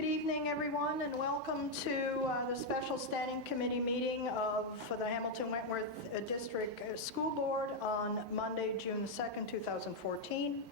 Good evening, everyone, and welcome to the special standing committee meeting of the Hamilton Wentworth District School Board on Monday, June 2nd, 2014.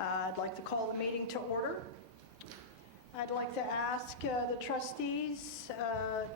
I'd like to call the meeting to order. I'd like to ask the trustees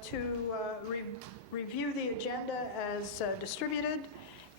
to review the agenda as distributed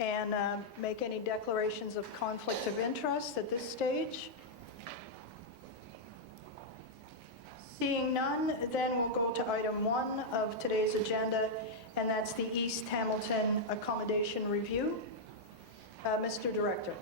and make any declarations of conflict of interest at this stage. Seeing none, then we'll go to item 1 of today's agenda, and that's the East Hamilton Accommodation Review. Mr. Director.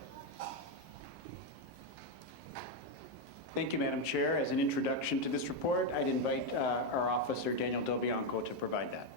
Thank you, Madam Chair. As an introduction to this report, I'd invite our officer, Daniel Del Bianco, to provide that.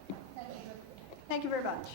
Thank you very much.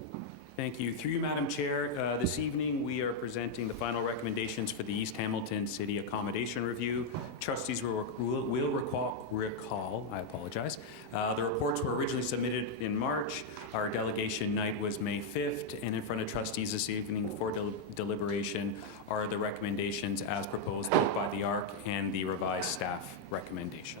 Thank you. Through you, Madam Chair, this evening we are presenting the final recommendations for the East Hamilton City Accommodation Review. Trustees will recall, I apologize. The reports were originally submitted in March. Our delegation night was May 5th, and in front of trustees this evening for deliberation are the recommendations as proposed both by the ARC and the revised staff recommendation.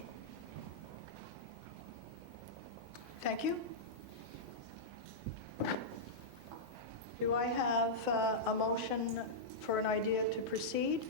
Thank you. Do I have a motion for an idea to proceed?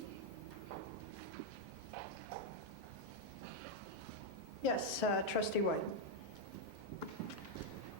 Yes, Trustee White.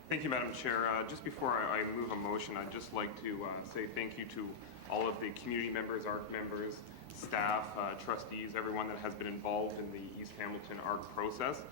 Thank you, Madam Chair. Just before I move a motion, I'd just like to say thank you to all of the community members, ARC members, staff, trustees, everyone that has been involved in the East Hamilton ARC process.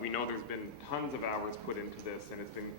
We know there's been tons of hours put into this, and it's been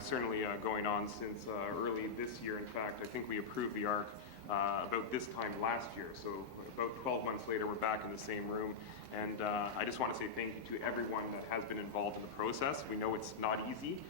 certainly going on since early this year. In fact, I think we approved the ARC about this time last year, so about 12 months later we're back in the same room, and I just want to say thank you to everyone that has been involved in the process. We know it's not easy,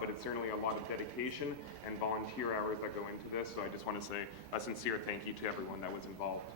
but it's certainly a lot of dedication and volunteer hours that go into this, so I just want to say a sincere thank you to everyone that was involved.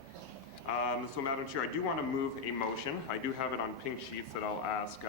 So, Madam Chair, I do want to move a motion. I do have it on pink sheets that I'll ask,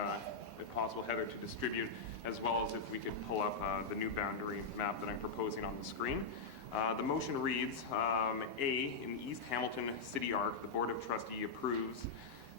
if possible, Heather to distribute, as well as if we could pull up the new boundary map that I'm proposing on the screen. The motion reads, A, in the East Hamilton City ARC, the Board of Trustees approves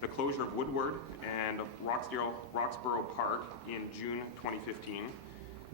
the closure of Woodward and Roxborough Park in June 2015,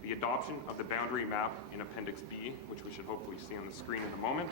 the adoption of the boundary map in Appendix B, which we should hopefully see on the screen in a moment.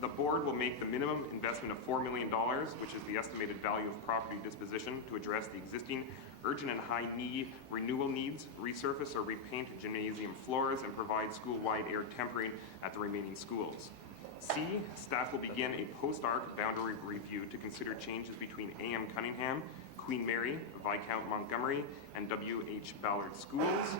The board will make the minimum investment of $4 million, which is the estimated value of property disposition, to address the existing urgent and high need renewal needs, resurface or repaint gymnasium floors, and provide school-wide air tempering at the remaining schools. C, staff will begin a post-ARC boundary review to consider changes between A.M. Cunningham, Queen Mary, Viscount Montgomery, and W.H. Ballard schools,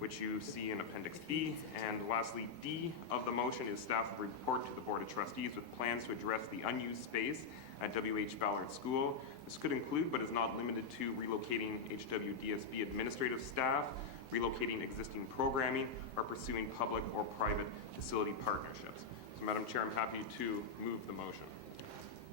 which you see in Appendix B. And lastly, D of the motion is staff will report to the Board of Trustees with plans to address the unused space at W.H. Ballard School. This could include, but is not limited to, relocating HWDSB administrative staff, relocating existing programming, or pursuing public or private facility partnerships. So, Madam Chair, I'm happy to move the motion.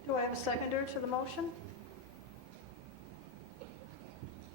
Do I have a seconder to the motion?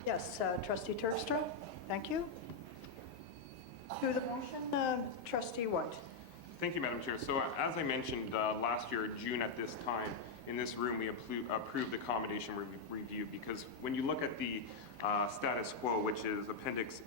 Yes, Trustee Terpstra. Thank you. To the motion, Trustee White. Thank you, Madam Chair. So as I mentioned last year, June at this time, in this room we approved the accommodation review, because when you look at the status quo, which is Appendix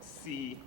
C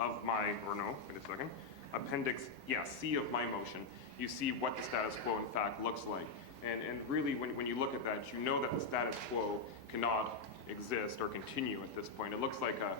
of my, or no, wait a second, Appendix, yeah, C of my motion, you see what the status quo in fact looks like. And really, when you look at that, you know that the status quo cannot exist or continue at this point. It looks like a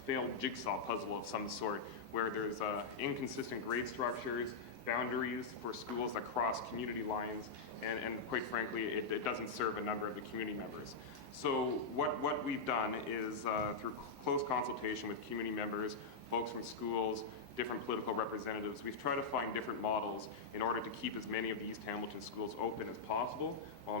failed jigsaw puzzle of some sort, where there's inconsistent grade structures, boundaries for schools that cross community lines, and quite frankly, it doesn't serve a number of the community members. So what we've done is, through close consultation with community members, folks from schools, different political representatives, we've tried to find different models in order to keep as many of the East Hamilton schools open as possible, while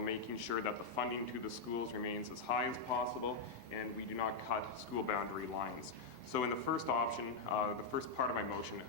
making sure that the funding to the schools remains as high as possible, and we do not cut school boundary lines. So in the first option, the first part of my motion,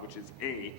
which is A,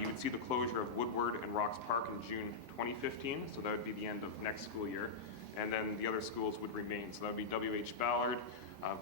you would see the closure of Woodward and Rocks Park in June 2015, so that would be the end of next school year, and then the other schools would remain. So that would be W.H. Ballard,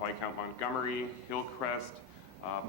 Viscount Montgomery, Hillcrest,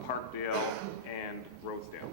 Parkdale, and Rosedale.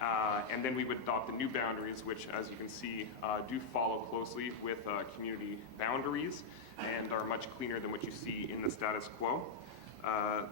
And then we would adopt the new boundaries, which, as you can see, do follow closely with community boundaries and are much cleaner than what you see in the status quo.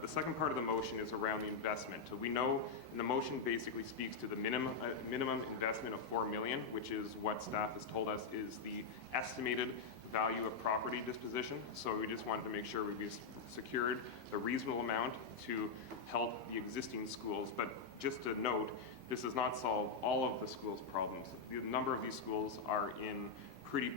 The second part of the motion is around the investment. So we know, and the motion basically speaks to the minimum investment of $4 million, which is what staff has told us is the estimated value of property disposition. So we just wanted to make sure we secured a reasonable amount to help the existing schools. But just to note, this does not solve all of the schools' problems. The number of these schools are in pretty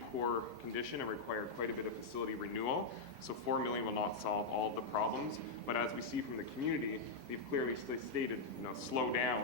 poor condition and require quite a bit of facility renewal. So $4 million will not solve all of the problems. But as we see from the community, they've clearly stated, slow down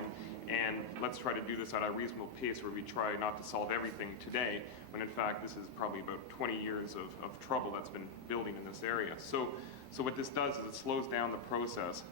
and let's try to do this at a reasonable pace where we try not to solve everything today, when in fact this is probably about 20 years of trouble that's been building in this area. So what this does is it slows down the process,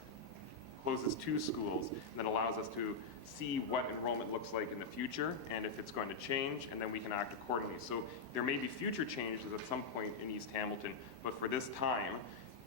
closes 2 schools, and then allows us to see what enrollment looks like in the future and if it's going to change, and then we can act accordingly. So there may be future changes at some point in East Hamilton, but for this time,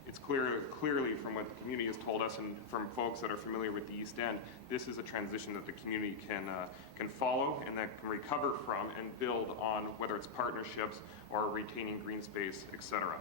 it's clearly from what the community has told us and from folks that are familiar with the East End, this is a transition that the community can follow and that can recover from and build on, whether it's partnerships or retaining green space, etc.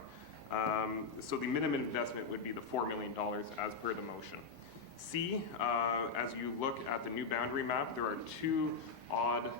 So the minimum investment would be the $4 million as per the motion. C, as you look at the new boundary map, there are 2 odd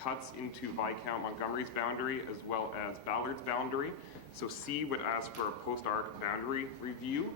cuts into Viscount Montgomery's boundary as well as Ballard's boundary. So C would ask for a post-ARC boundary review,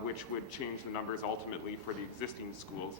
which would change the numbers ultimately for the existing schools.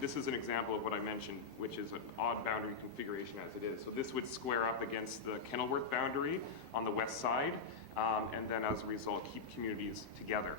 This is an example of what I mentioned, which is an odd boundary configuration as it is. So this would square up against the Kenilworth boundary on the west side, and then as a result keep communities together.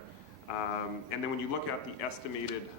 And then when you look at the estimated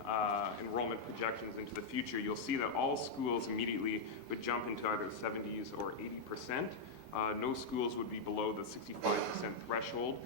enrollment projections into the future, you'll see that all schools immediately would jump into either 70s or 80%. No schools would be below the 65% threshold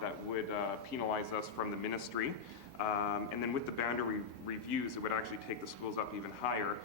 that would penalize us from the ministry. And then with the boundary reviews, it would actually take the schools up even higher.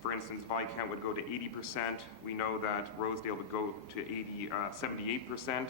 For instance, Viscount would go to 80%. We know that Rosedale would go to 78%,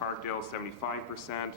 Parkdale 75%,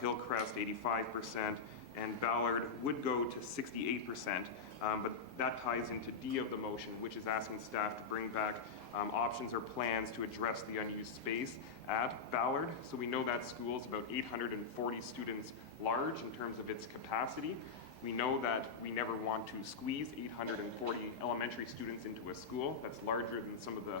Hillcrest 85%, and Ballard would go to 68%. But that ties into D of the motion, which is asking staff to bring back options or plans to address the unused space at Ballard. So we know that school is about 840 students large in terms of its capacity. We know that we never want to squeeze 840 elementary students into a school that's larger than some of the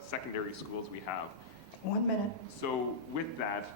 secondary schools we have. 1 minute. So with that,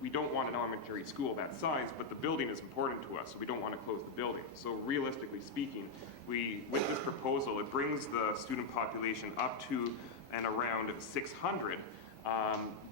we don't want an elementary school that size, but the building is important to us, so we don't want to close the building. So realistically speaking, with this proposal, it brings the student population up to and around 600,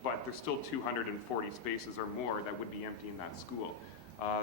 but there's still 240 spaces or more that would be empty in that school.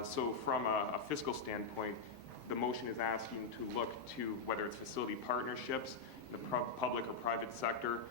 So from a fiscal standpoint, the motion is asking to look to whether it's facility partnerships, the public or private sector,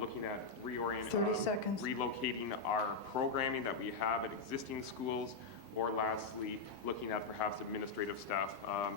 looking at relocating our programming that we have at existing schools, or lastly, looking at perhaps administrative staff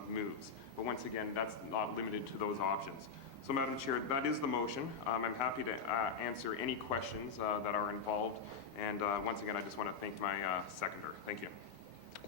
moves. But once again, that's not limited to those options. So Madam Chair, that is the motion. I'm happy to answer any questions that are involved. And once again, I just want to thank my seconder. Thank you.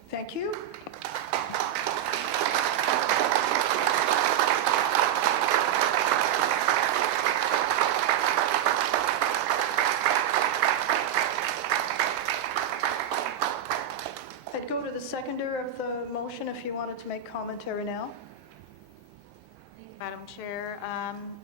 Thank you. I'd go to the seconder of the motion if you wanted to make commentary now. Madam Chair,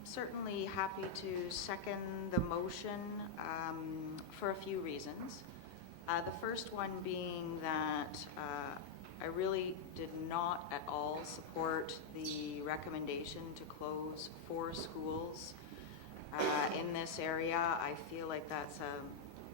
certainly happy to second the motion for a few reasons. The first one being that I really did not at all support the recommendation to close 4 schools in this area. I feel like that's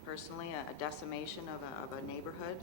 personally a decimation of a neighborhood.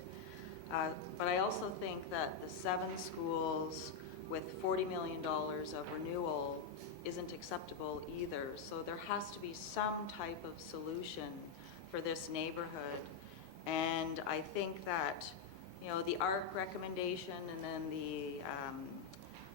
But I also think that the 7 schools with $40 million of renewal isn't acceptable either. So there has to be some type of solution for this neighborhood. And I think that, the ARC recommendation and then the,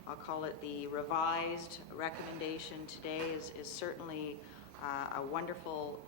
I'll call it the revised recommendation today is certainly a wonderful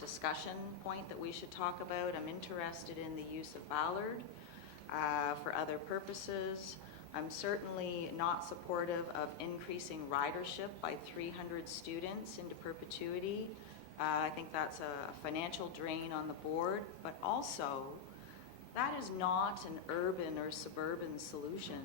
discussion point that we should talk about. I'm interested in the use of Ballard for other purposes. I'm certainly not supportive of increasing ridership by 300 students into perpetuity. I think that's a financial drain on the board, but also that is not an urban or suburban solution.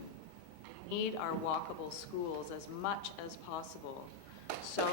We need our walkable schools as much as possible. So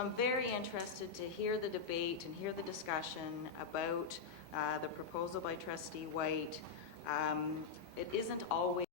I'm very interested to hear the debate and hear the discussion about the proposal by Trustee White. It isn't always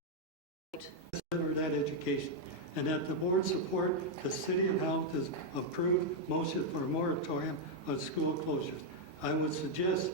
for that education, and that the board support the City of Hamilton's approved motion for a moratorium on school closures. I would suggest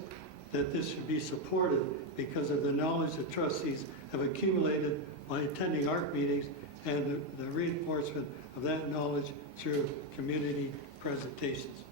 that this should be supported because of the knowledge that trustees have accumulated by attending ARC meetings and the reinforcement of that knowledge through community presentations.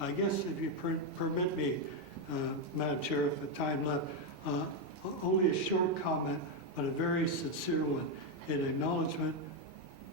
I guess if you permit me, Madam Chair, if the time left, only a short comment, but a very sincere one, in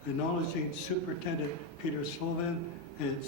acknowledging Superintendent Peter Sullivan and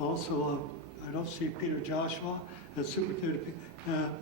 also I don't see Peter Joshua and Superintendent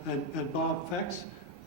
and Bob Fex.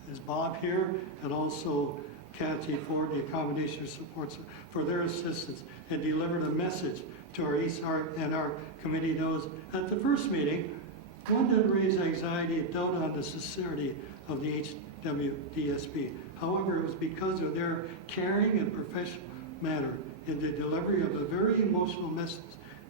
Is Bob here? And also Kathy for the accommodation supports for their assistance and delivered a message to our East Arc and our committee knows at the first meeting. One didn't raise anxiety and doubt on the sincerity of the HWDSB. However, it was because of their caring and professional manner in the delivery of a very emotional message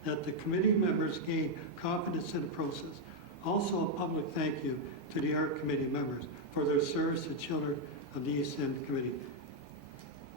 that the committee members gained confidence in the process. Also, a public thank you to the ARC committee members for their service to children of the East End Committee.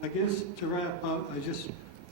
I guess to wrap up, I just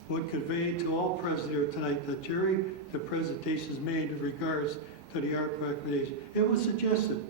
would convey to all present here tonight that during the presentations made in regards to the ARC recommendation, it was suggested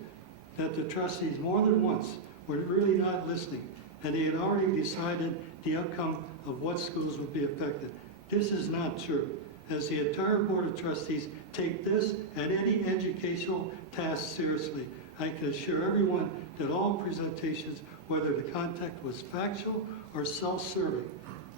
that the trustees more than once were really not listening, and they had already decided the outcome of what schools would be affected. This is not true, as the entire Board of Trustees take this and any educational task seriously. I can assure everyone that all presentations, whether the content was factual or self-serving,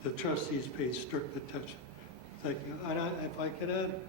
the trustees paid strict attention. Thank you. And if I could add,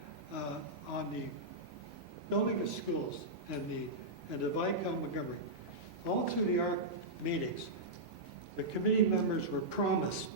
on the building of schools and the Viscount Montgomery, all through the ARC meetings, the committee members were promised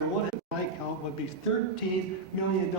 what Viscount would be $13 million.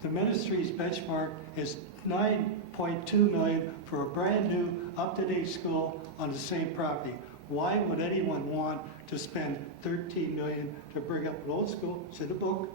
The ministry's benchmark is $9.2 million for a brand new, up-to-date school on the same property. Why would anyone want to spend $13 million to bring up an old school? It's in the book.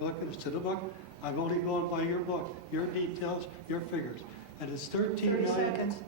Look, it's in the book. I'm only going by your book, your details, your figures. And it's 13 million. 30 seconds.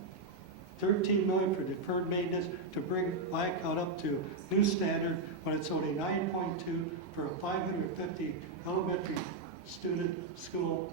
13 million for deferred maintenance to bring Viscount up to new standard when it's only 9.2 for a 550 elementary student school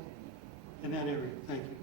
in that area. Thank you.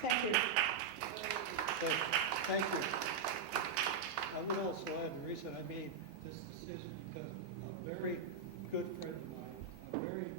Thank you. Thank you. I would also add the reason I made this decision because a very good friend of mine, a very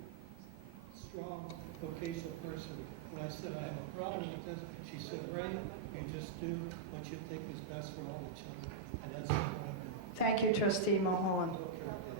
strong vocational person, when I said I have a problem with this, she said, Ray, you just do what you think is best for all the children, and that's what I'm doing. Thank you, Trustee Mulholland.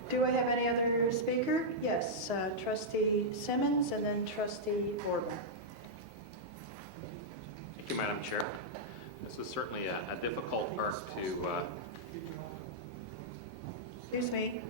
Do I have any other speaker? Yes, Trustee Simmons and then Trustee Boardman. Thank you, Madam Chair. This is certainly a difficult part to... Excuse me,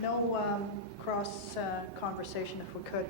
no cross conversation if we could.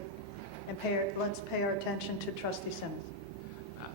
And let's pay our attention to Trustee Simmons.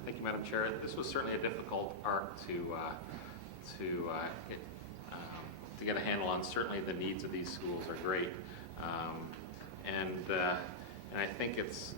Thank you, Madam Chair. This was certainly a difficult arc to get a handle on. Certainly the needs of these schools are great. And I think it's,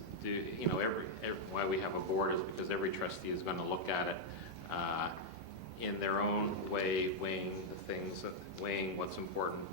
why we have a board is because every trustee is going to look at it in their own way, weighing what's important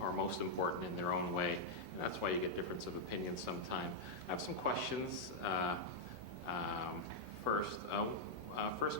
or most important in their own way. And that's why you get difference of opinion sometimes. I have some questions. First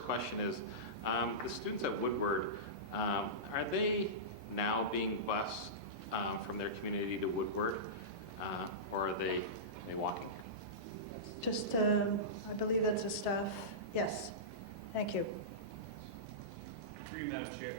question is, the students at Woodward, are they now being bused from their community to Woodward, or are they walking? Just, I believe that's a staff. Yes. Thank you. Through you, Madam Chair.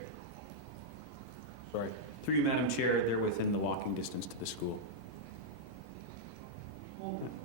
Sorry. Through you, Madam Chair, they're within the walking distance to the school.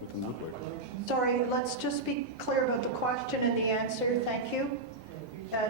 Within Woodward. Sorry, let's just be clear about the question and the answer. Thank you.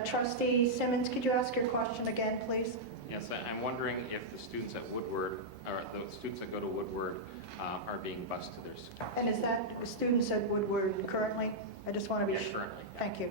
Trustee Simmons, could you ask your question again, please? Yes, I'm wondering if the students at Woodward, or the students that go to Woodward are being bused to their school. And is that students at Woodward currently? I just want to be Yeah, sure. currently. Thank you.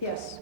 Yes.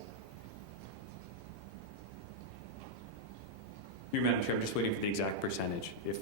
Through you, Madam Chair, I'm just waiting for the exact percentage. If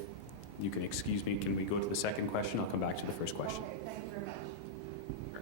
you can excuse me, can we go to the second question? I'll come back to the first question. Okay, thank you very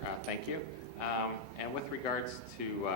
much. Thank you. And with regards to,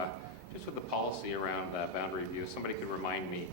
just with the policy around boundary review, if somebody could remind me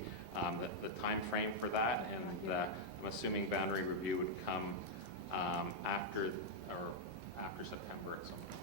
the time frame for that, and I'm assuming boundary review would come after September at some point.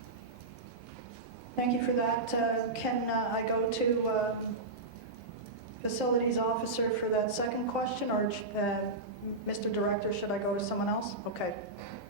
Thank you for that. Can I go to Facilities Officer for that second question, or Mr. Director, should I go to someone else? Okay.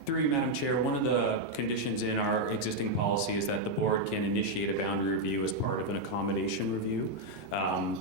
Through you, Madam Chair, one of the conditions in our existing policy is that the board can initiate a boundary review as part of an accommodation review.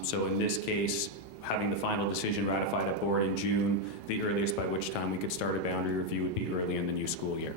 So in this case, having the final decision ratified at board in June, the earliest by which time we could start a boundary review would be early in the new school year.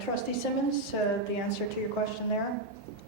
Trustee Simmons, the answer to your question there?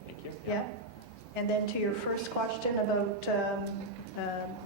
Thank you. Yeah. And then to your first question about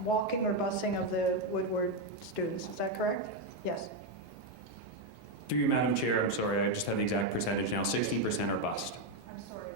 walking or busing of the Woodward students, is that correct? Yes. Through you, Madam Chair, I'm sorry, I just have the exact percentage now. 16% are bused. I'm sorry.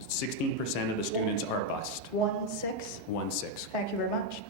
16% of the students are bused. 1-6? 1-6. Thank you very much.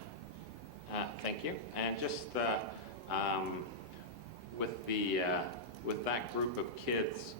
Thank you. And just with that group of kids,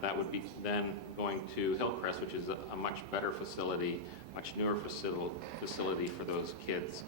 that would be then going to Hillcrest, which is a much better facility, much newer facility for those kids.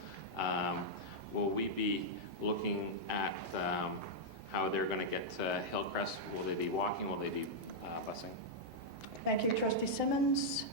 Will we be looking at how they're going to get to Hillcrest? Will they be walking? Will they be busing? Thank you, Trustee Simmons.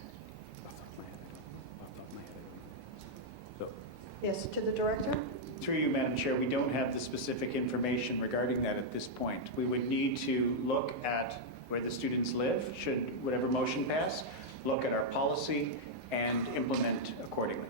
Yes, to the Director? Through you, Madam Chair, we don't have the specific information regarding that at this point. We would need to look at where the students live, should whatever motion pass, look at our policy and implement accordingly.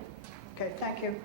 Okay, thank you.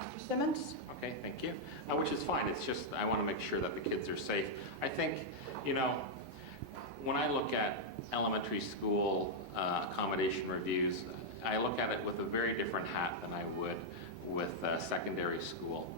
Mr. Simmons? Okay, thank you. Which is fine. It's just I want to make sure that the kids are safe. I think, when I look at elementary school accommodation reviews, I look at it with a very different hat than I would with secondary school.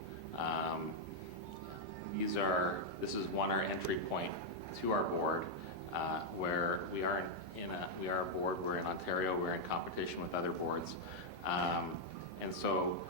This is our entry point to our board, where we are a board. We're in Ontario. We're in competition with other boards, and so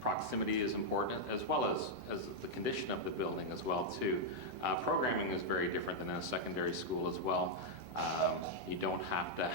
proximity is important, as well as the condition of the building as well too. Programming is very different than in a secondary school as well. You don't have to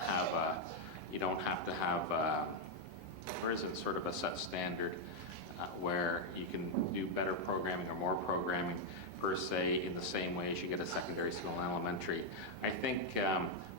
have there isn't sort of a set standard where you can do better programming or more programming per se in the same way as you get a secondary school and elementary. I think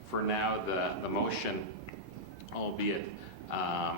for now the motion, albeit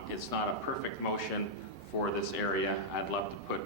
it's not a perfect motion for this area, I'd love to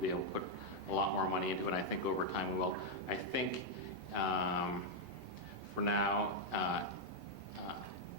be able to put a lot more money into it. I think over time we will. I think for now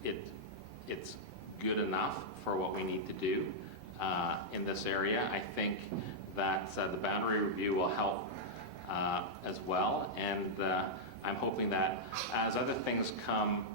it's good enough for what we need to do in this area. I think that the boundary review will help as well, and I'm hoping that as other things come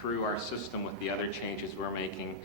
through our system with the other changes we're making,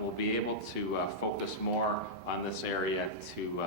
we'll be able to focus more on this area to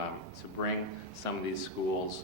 bring some of these schools,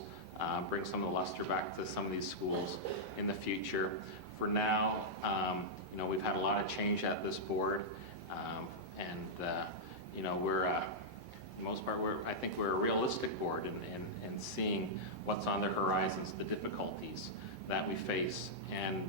bring some of the luster back to some of these schools in the future. For now, we've had a lot of change at this board, and we're, for the most part, I think we're a realistic board in seeing what's on the horizons, the difficulties that we face, and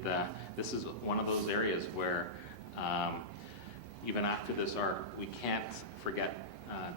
this is one of those areas where even after this arc, we can't forget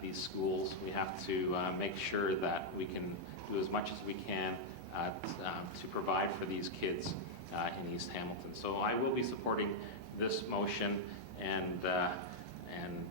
these schools. We have to make sure that we can do as much as we can to provide for these kids in East Hamilton. So I will be supporting this motion, and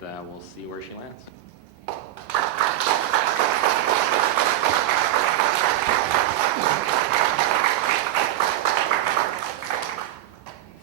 we'll see where she lands.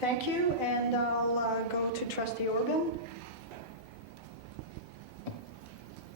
Thank you, and I'll go to Trustee Orban.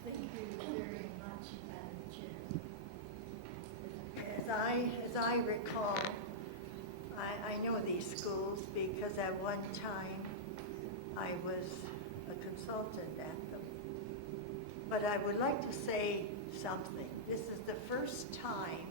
Thank you very much, Madam Chair. as I recall, I know these schools because at one time I was a consultant at them. But I would like to say something. This is the first time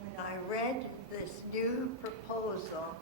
when I read this new proposal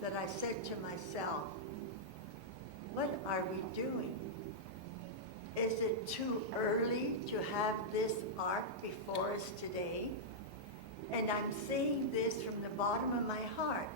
that I said to myself, what are we doing? Is it too early to have this ARC before us today? And I'm saying this from the bottom of my heart.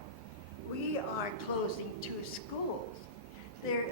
We are closing 2 schools. There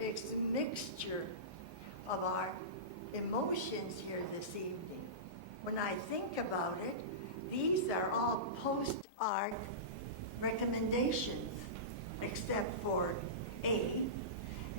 is a mixture of our emotions here this evening. When I think about it, these are all post-ARC recommendations, except for A.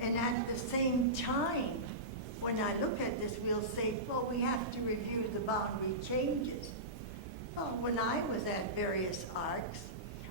And at the same time, when I look at this, we'll say, well, we have to review the boundary changes. Well, when I was at various ARCs,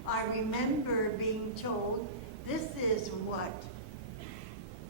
I remember being told this is what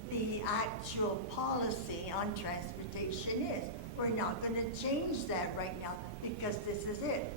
the actual policy on transportation is. We're not going to change that right now because this is it.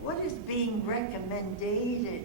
What is being recommended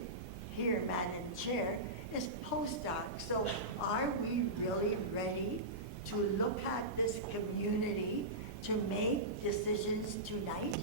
here, Madam Chair, is post-ARC. So are we really ready to look at this community to make decisions tonight?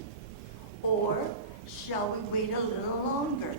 Or shall we wait a little longer?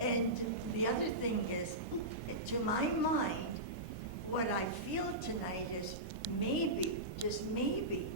And the other thing is, to my mind, what I feel tonight is maybe, just maybe,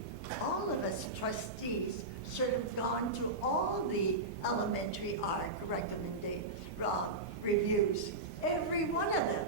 all of us trustees should have gone to all the elementary ARC reviews, every one of them,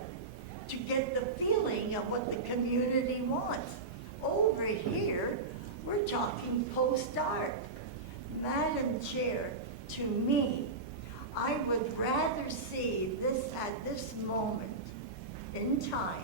to get the feeling of what the community wants. Over here, we're talking post-ARC. Madam Chair, to me, I would rather see this at this moment in time,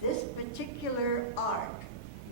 this particular ARC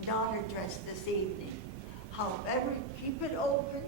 not addressed this evening. However, keep it open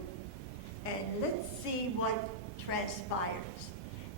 and let's see what transpires.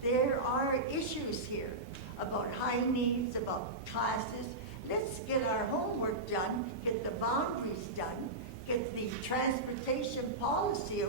There are issues here about high needs, about classes. Let's get our homework done, get the boundaries done, get the transportation policy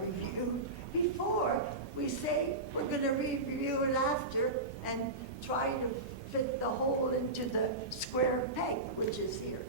review before we say we're going to review it after and try to fit the hole into the square peg, which is here.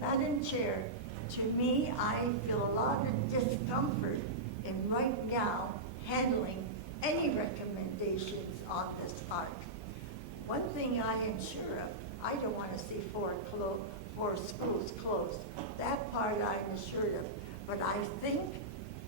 Madam Chair, to me, I feel a lot of discomfort in right now handling any recommendations on this ARC. One thing I am sure of, I don't want to see 4 schools closed. That part I'm assured of. But I think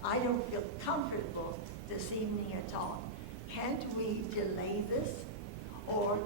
I don't feel comfortable this evening at all. Can't we delay this? Or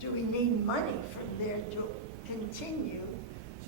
do we need money from there to continue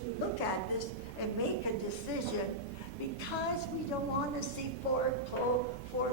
to look at this and make a decision? Because we don't want to see 4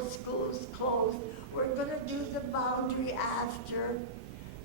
schools closed. We're going to do the boundary after.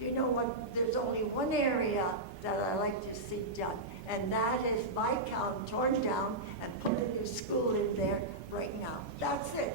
You know what? There's only one area that I like to see done, and that is Viscount torn down and put a new school in there right now. That's it.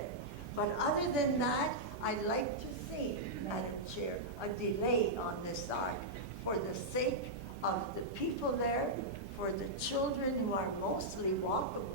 But other than that, I'd like to see, Madam Chair, a delay on this ARC for the sake of the people there, for the children who are mostly walkable.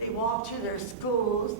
They walk to their schools.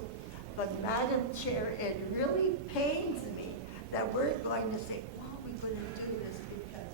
But Madam Chair, it really pains me that we're going to say, well, we're going to do this because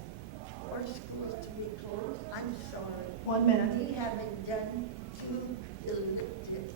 4 schools to be closed. I'm sorry. 1 minute. We haven't done due diligence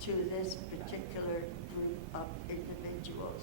to this particular group of individuals.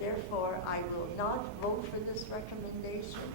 Therefore, I will not vote for this recommendation,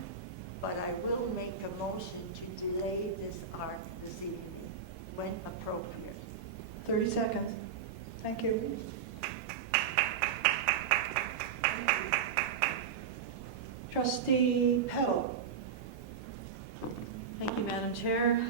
but I will make a motion to delay this ARC this evening when appropriate. 30 seconds. Thank you. Trustee Petal. Thank you, Madam Chair.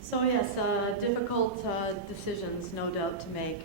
So yes, difficult decisions, no doubt, to make,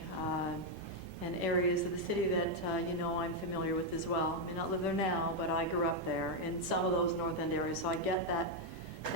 and areas of the city that I'm familiar with as well. I may not live there now, but I grew up there in some of those North End areas, so I get that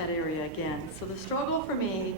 area again. So the struggle for me,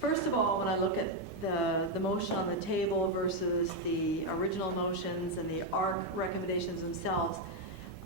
first of all, when I look at the motion on the table versus the original motions and the ARC recommendations themselves,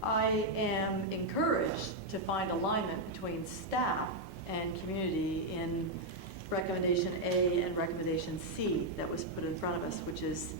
I am encouraged to find alignment between staff and community in recommendation A and recommendation C that was put in front of us, which is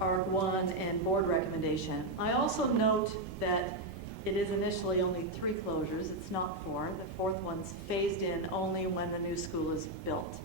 ARC 1 and board recommendation. I also note that it is initially only 3 closures, it's not 4. The 4th one's phased in only when the new school is built.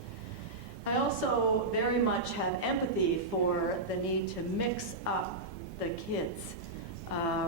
I also very much have empathy for the need to mix up the kids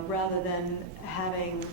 rather than having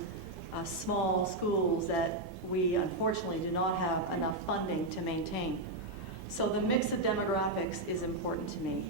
small schools that we unfortunately do not have enough funding to maintain. So the mix of demographics is important to me.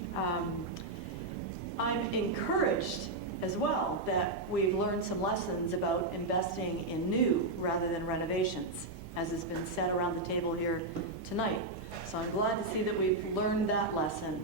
I'm encouraged as well that we've learned some lessons about investing in new rather than renovations, as has been said around the table here tonight. So I'm glad to see that we've learned that lesson.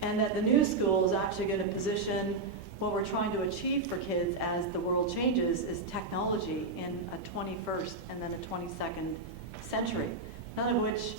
And that the new school is actually going to position what we're trying to achieve for kids as the world changes is technology in a 21st and then a 22nd century. None of which,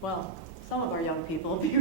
well, some of our young people will be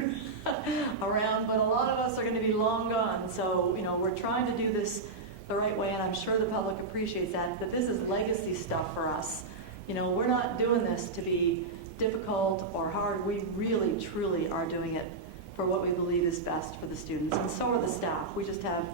around, but a lot of us are going to be long gone. So, you know, we're trying to do this the right way, and I'm sure the public appreciates that this is legacy stuff for us. You know, we're not doing this to be difficult or hard. We really, truly are doing it for what we believe is best for the students, and so are the staff. We just have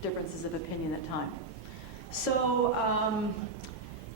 differences of opinion at times. So,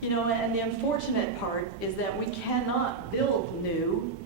you know, and the unfortunate part is that we cannot build new,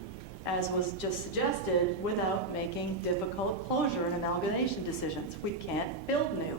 as was just suggested, without making difficult closure and amalgamation decisions. We can't build new.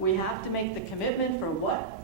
We have to make the commitment for what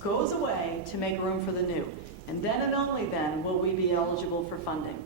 goes away to make room for the new. And then and only then will we be eligible for funding.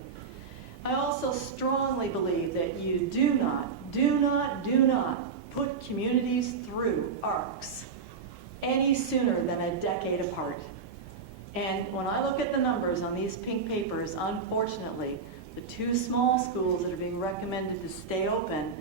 I also strongly believe that you do not put communities through ARCs any sooner than a decade apart. And when I look at the numbers on these pink papers, unfortunately, the 2 small schools that are being recommended to stay open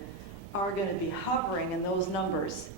are going to be hovering in those numbers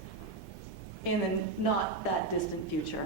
in the not that distant future.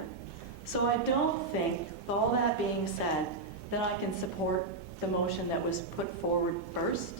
So I don't think, with all that being said, that I can support the motion that was put forward first.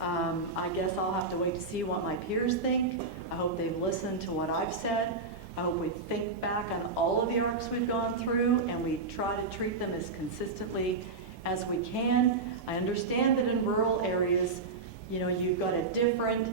I guess I'll have to wait to see what my peers think. I hope they've listened to what I've said. I hope we think back on all of the ARCs we've gone through and we try to treat them as consistently as we can. I understand that in rural areas, you know, you've got a different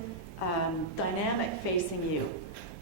dynamic facing you.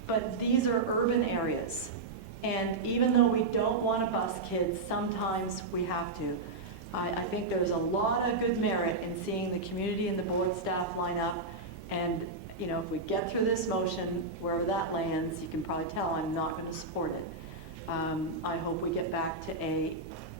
But these are urban areas. And even though we don't want to bus kids, sometimes we have to. I think there's a lot of good merit in seeing the community and the board staff line up. And, you know, if we get through this motion, wherever that lands, you can probably tell I'm not going to support it. I hope we get back to A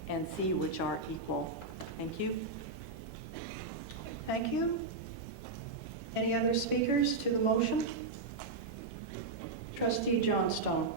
and C, which are equal. Thank you. Thank you. Any other speakers to the motion? Trustee Johnstone.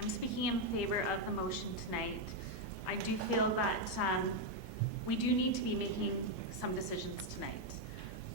I'm speaking in favor of the motion tonight. I do feel that we do need to be making some decisions tonight.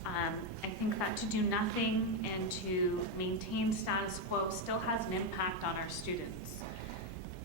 I think that to do nothing and to maintain status quo still has an impact on our students.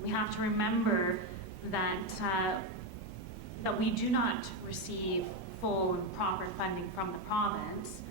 We have to remember that that we do not receive full and proper funding from the province.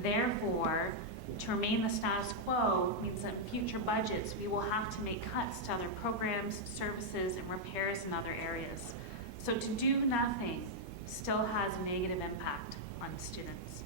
Therefore, to remain the status quo means that in future budgets we will have to make cuts to other programs, services, and repairs in other areas. So to do nothing still has a negative impact on students.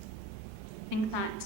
I think that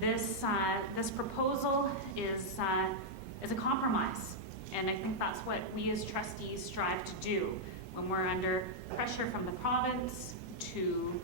this proposal is a compromise, and I think that's what we as trustees strive to do when we're under pressure from the province to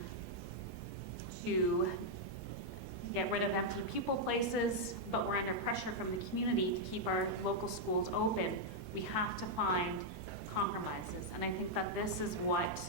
get rid of empty pupil places, but we're under pressure from the community to keep our local schools open. We have to find compromises, and I think that this is what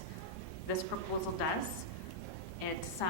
this proposal does. It's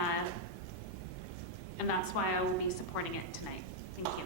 and that's why I will be supporting it tonight. Thank you.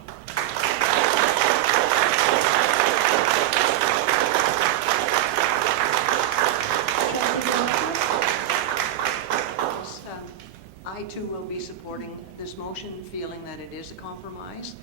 I too will be supporting this motion, feeling that it is a compromise.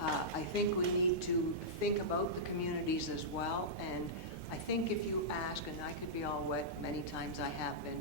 I think we need to think about the communities as well, and I think if you ask, and I could be all wet, many times I have been,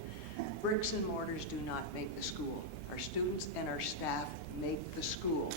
bricks and mortars do not make the school. Our students and our staff make the school.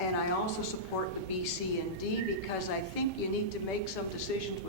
And I also support the B, C, and D because I think you need to make some decisions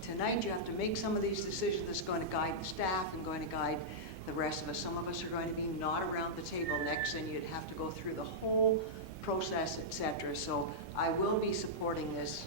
tonight you have to make some of these decisions that's going to guide the staff and going to guide the rest of us. Some of us are going to be not around the table next and you'd have to go through the whole process, etc. So I will be supporting this,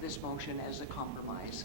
this motion as a compromise.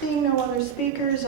Seeing no other speakers,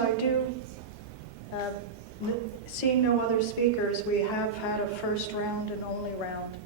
seeing no other speakers, we have had a first round and only round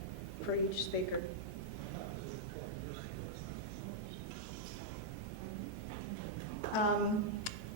for each speaker.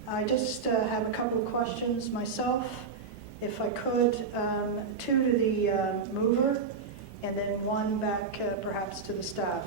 I just have a couple of questions myself, if I could, two to the mover and then one back perhaps to the staff.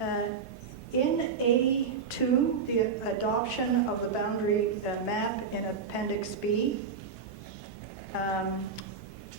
In A2, the adoption of the boundary map in Appendix B,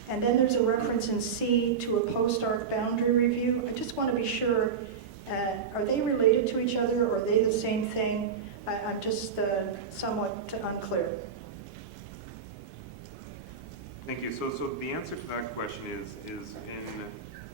and then there's a reference in C to a post-ARC boundary review. I just want to be sure, are they related to each other or are they the same thing? I'm just somewhat unclear. Thank you. So the answer to that question is in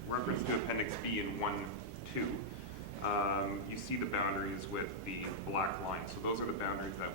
reference to Appendix B in 1.2. You see the boundaries with the black line. So those are the boundaries that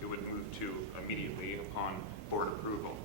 it would move to immediately upon board approval.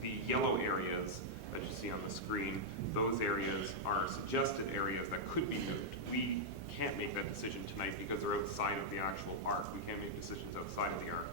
The yellow areas that you see on the screen, those areas are suggested areas that could be moved. We can't make that decision tonight because they're outside of the actual ARC. We can't make decisions outside of the ARC.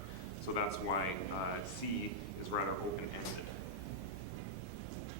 So that's why C is rather open-ended.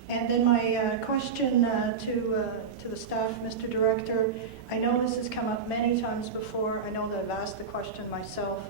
And then my question to the staff, Mr. Director, I know this has come up many times before. I know that I've asked the question myself,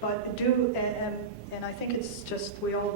but and I think it's just we all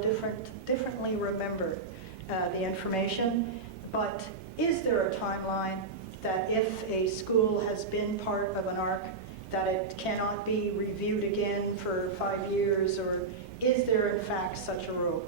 differently remember the information, but is there a timeline that if a school has been part of an ARC, that it cannot be reviewed again for 5 years, or is there in fact such a rule?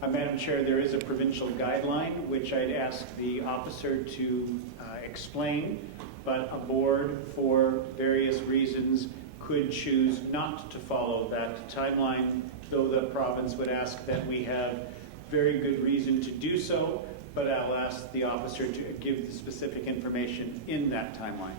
Madam Chair, there is a provincial guideline which I'd ask the officer to explain, but a board for various reasons could choose not to follow that timeline, though the province would ask that we have very good reason to do so, but I'll ask the officer to give the specific information in that timeline.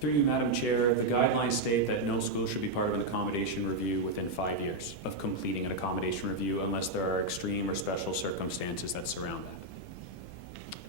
Through you, Madam Chair, the guidelines state that no school should be part of an accommodation review within 5 years of completing an accommodation review unless there are extreme or special circumstances that surround that.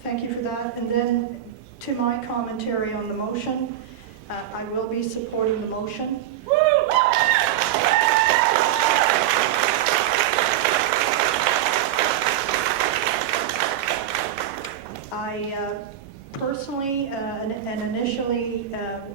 Thank you for that. And then to my commentary on the motion, I will be supporting the motion. I personally and initially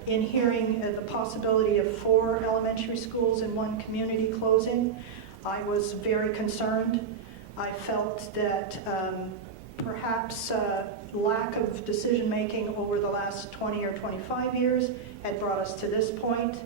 in hearing the possibility of 4 elementary schools in one community closing, I was very concerned. I felt that perhaps lack of decision-making over the last 20 or 25 years had brought us to this point.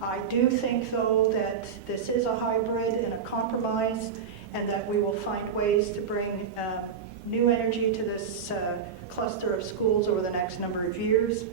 I do think, though, that this is a hybrid and a compromise, and that we will find ways to bring new energy to this cluster of schools over the next number of years.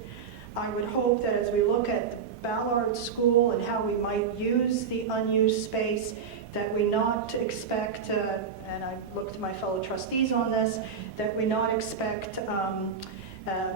I would hope that as we look at Ballard School and how we might use the unused space, that we not expect, and I look to my fellow trustees on this, that we not expect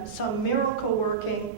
some miracle working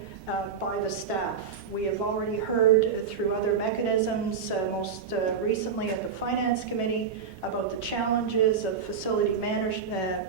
by the staff. We have already heard through other mechanisms, most recently at the Finance Committee, about the challenges of facility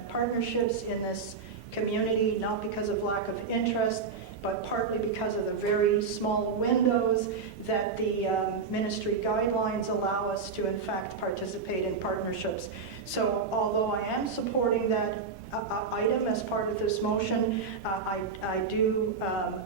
partnerships in this community, not because of lack of interest, but partly because of the very small windows that the ministry guidelines allow us to in fact participate in partnerships. So although I am supporting that item as part of this motion, I do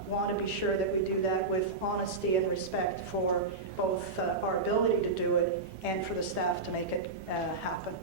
want to be sure that we do that with honesty and respect for both our ability to do it and for the staff to make it happen.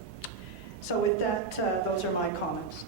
So with that, those are my comments.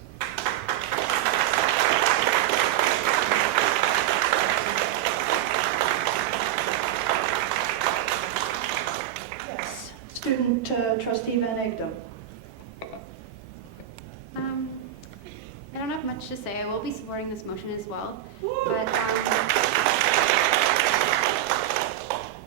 Yes, student trustee Van Egdom. don't have much to say. I will be supporting this motion as well. But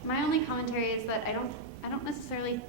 my only commentary is that I don't necessarily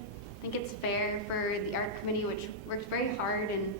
think it's fair for the art committee, which worked very hard and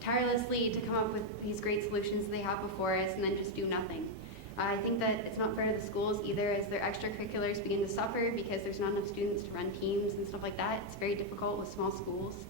tirelessly to come up with these great solutions they have before us, and then just do nothing. I think that it's not fair to the schools either, as their extracurriculars begin to suffer because there's not enough students to run teams and stuff like that. It's very difficult with small schools.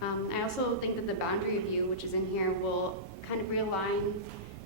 I also think that the boundary review, which is in here, will kind of realign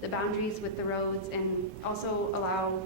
the boundaries with the roads and also allow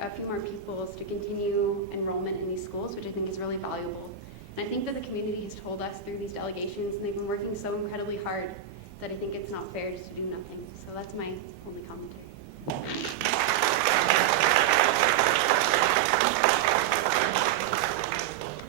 a few more pupils to continue enrollment in these schools, which I think is really valuable. And I think that the community has told us through these delegations, and they've been working so incredibly hard, that I think it's not fair just to do nothing. So that's my only commentary.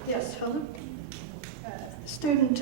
Yes, Hilda? Student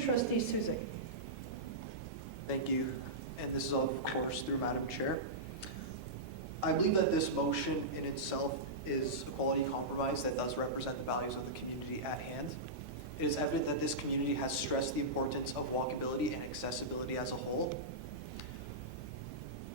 trustee Suzik. Thank you. And this is of course through Madam Chair. I believe that this motion in itself is a quality compromise that does represent the values of the community at hand. It is evident that this community has stressed the importance of walkability and accessibility as a whole.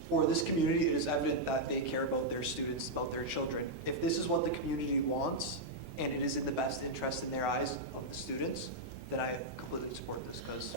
For this community, it is evident that they care about their students, about their children. If this is what the community wants, and it is in the best interest in their eyes of the students, then I completely support this, because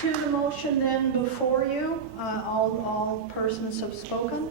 To the motion then before you, all persons have spoken.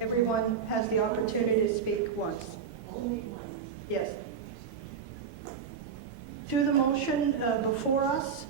Everyone has the opportunity to speak once. Only one. Yes. To the motion before us.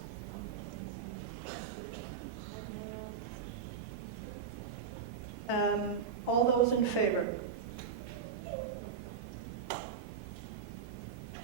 All those in favor?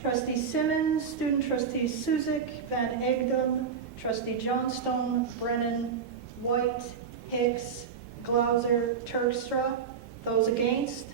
Trustee Simmons, student trustees Suzik, Van Egdom, trustee Johnstone, Brennan, White, Hicks, Glauser, Terpstra. Those against?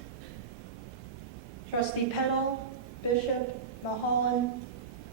Trustee Peddle, Bishop, Mulholland,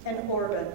and Orban.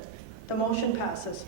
The motion passes.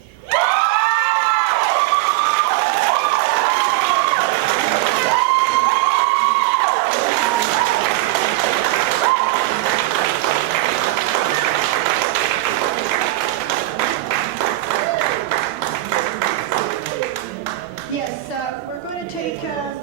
We're going to take a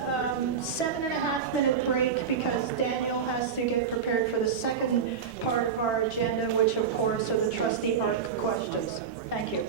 7.5-minute break because Daniel has to get prepared for the second part of our agenda, which of course are the Trustee ARC questions. Thank you.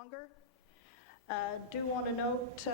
longer. Do want to note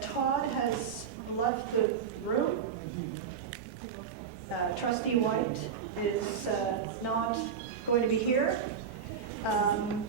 Todd has left the room. Trustee White is not going to be here. And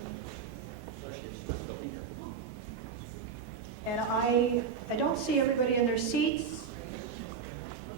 I don't see everybody in their seats.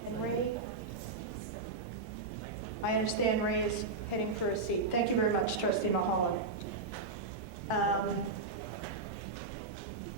And Ray, I understand Ray is heading for a seat. Thank you very much, Trustee Mulholland.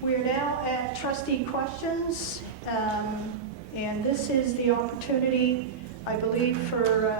We are now at trustee questions, and this is the opportunity, I believe, for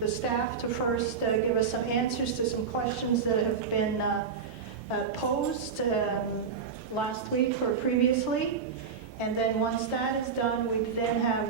the staff to first give us some answers to some questions that have been posed last week or previously. And then once that is done, we then have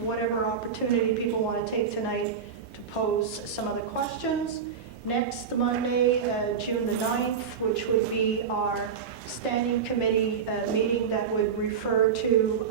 whatever opportunity people want to take tonight to pose some of the questions. Next Monday, June the 9th, which would be our standing committee meeting that would refer to,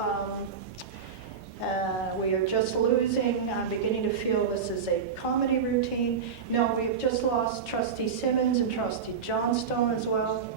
we are just losing, I'm beginning to feel this is a comedy routine. No, we've just lost Trustee Simmons and Trustee Johnstone as well.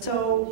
So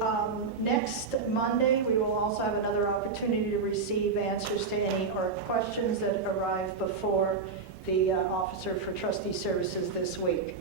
next Monday, we will also have another opportunity to receive answers to any or questions that arrive before the Officer for Trustee Services this week.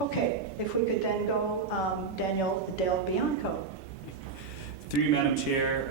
Okay, if we could then go, Daniel Del Bianco. Through you, Madam Chair,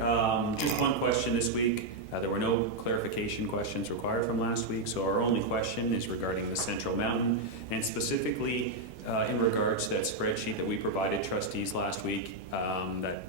just one question this week. There were no clarification questions required from last week, so our only question is regarding the Central Mountain, and specifically in regards to that spreadsheet that we provided trustees last week that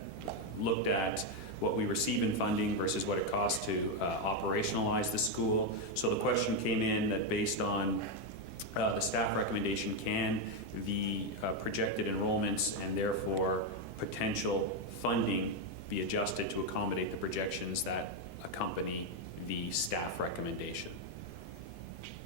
looked at what we receive in funding versus what it costs to operationalize the school. So the question came in that based on the staff recommendation, can the projected enrollments and therefore potential funding be adjusted to accommodate the projections that accompany the staff recommendation?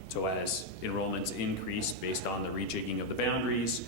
So as enrollments increase based on the rejigging of the boundaries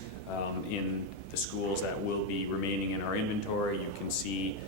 in the schools that will be remaining in our inventory, you can see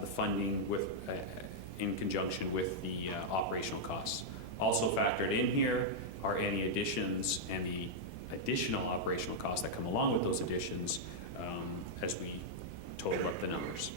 the funding with in conjunction with the operational costs. Also factored in here are any additions and the additional operational costs that come along with those additions as we total up the numbers.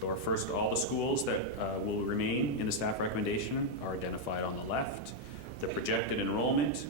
So our first, all the schools that will remain in the staff recommendation are identified on the left. The projected enrollment,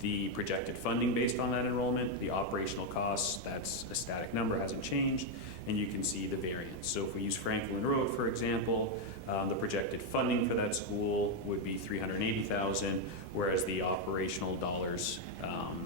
the projected funding based on that enrollment, the operational costs, that's a static number, hasn't changed, and you can see the variance. So if we use Franklin Road, for example, the projected funding for that school would be $380,000, whereas the operational dollars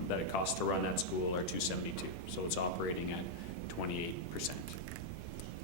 that it costs to run that school are $272. So it's operating at 28%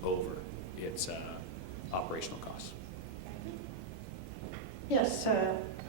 over its operational costs. Yes,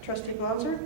Trustee Glauser?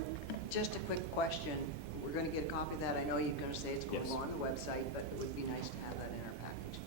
Just a quick question. We're going to get a copy of that. I know you're going to say it's going to go on the website, but it would be nice to have that in our package.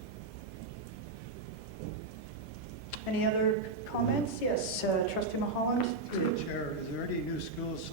Any other comments? Yes, Trustee Mulholland? Through the chair, is there any new schools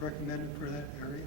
recommended for that area?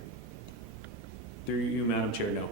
Through you, Madam Chair, no.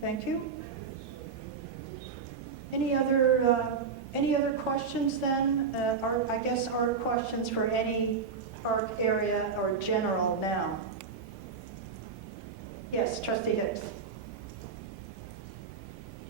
Thank you. Any other questions then? I guess are questions for any ARC area or general now? Yes, Trustee Hicks.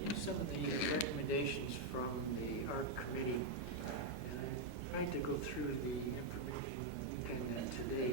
In some of the recommendations from the ARC committee, and I tried to go through the information we can today.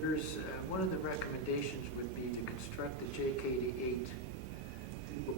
There's one of the recommendations would be to construct the JK-8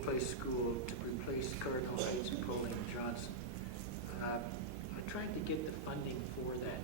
Place School to replace Cardinal Heights and Pauline and Johnson. I tried to get the funding for that.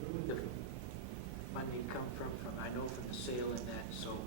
Where would the funding come from? I know from the sale and that. So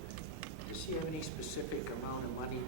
does he have any specific amount of money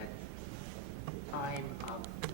at the time of a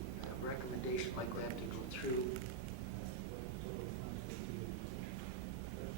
recommendation like that to go through?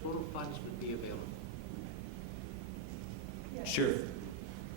Total funds would be available. Sure.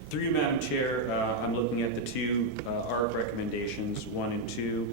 Through you, Madam Chair, I'm looking at the two ARC recommendations, 1 and 2.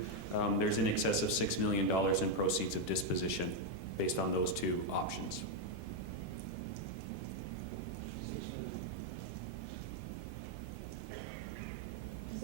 There's in excess of $6 million in proceeds of disposition based on those two options.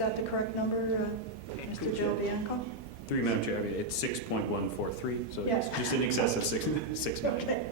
Does that the correct number, Mr. Good Joe job. Bianco? Through Madam Chair, it's 6.143, so Yes. it's just in excess of 6 million. Okay,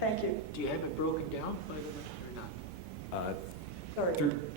thank you. Do you have it broken down by the way, or not?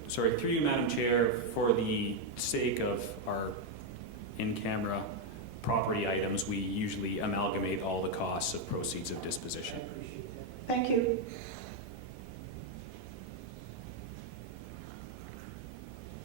Sorry. Through you, Madam Chair, for the sake of our in-camera property items, we usually amalgamate all the costs of proceeds of disposition. Thank you.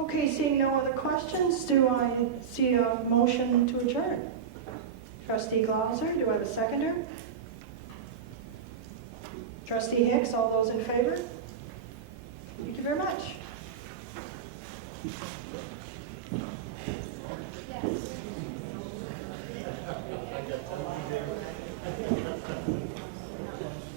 Okay, seeing no other questions, do I see a motion to adjourn? Trustee Glauser, do I have a seconder? Trustee Hicks, all those in favor? Thank you very much.